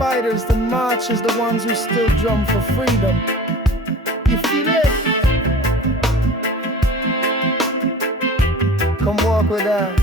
fighters, the marchers, the ones who still drum for freedom. You feel it? Come walk with us.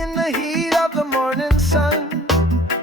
In the heat of the morning sun,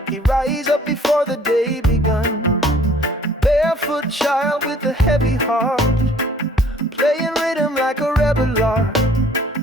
he rise up before the day begun. Barefoot child with a heavy heart, playing rhythm like a rebel lark.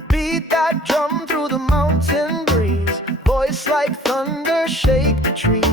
Beat that drum through the mountain breeze, voice like thunder shake the trees,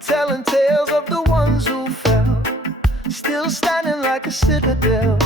telling tales of the ones who fell, still standing like a citadel.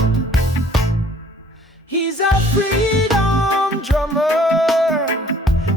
He's a freedom drummer,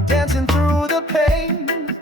dancing through the pain,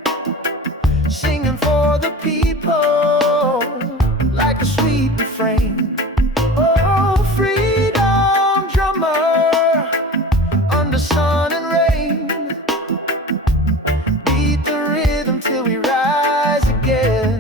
singing for the people like a sweet refrain. Oh, freedom drummer, under sun and rain, beat the rhythm till we rise again.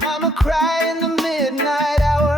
Mama cry in the midnight hour,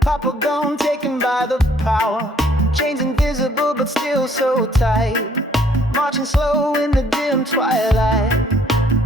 Papa gone taken by the power. Chains invisible but still so tight, marching slow in the dim twilight.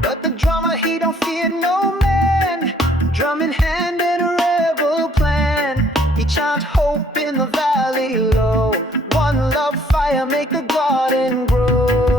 But the drummer, he don't fear no man, drum in hand and a rebel plan. He chant hope in the valley low, one love fire make the garden grow.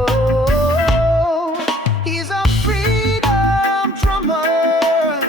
He's a freedom drummer,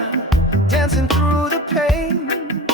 dancing through the pain,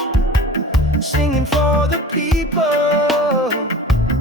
singing for the people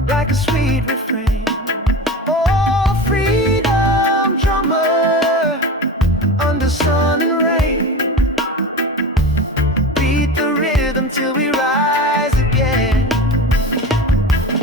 like a sweet refrain. Oh, freedom drummer, under sun and rain, beat the rhythm till we rise again.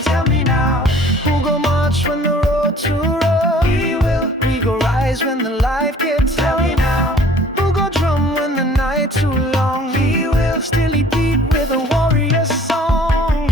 Tell me now, who go march when the road too rough? We will. We go rise when the life gets. Tell me now, who go drum when the night too long? We will. Still he beat with a warrior song.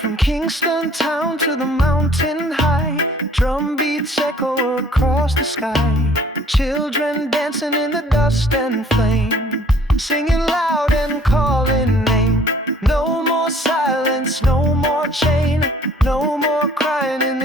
From Kingston town to the mountain high, drum beats echo across the sky. Children dancing in the dust and flame, singing loud and calling name. No more silence, no more chain, no more crying in the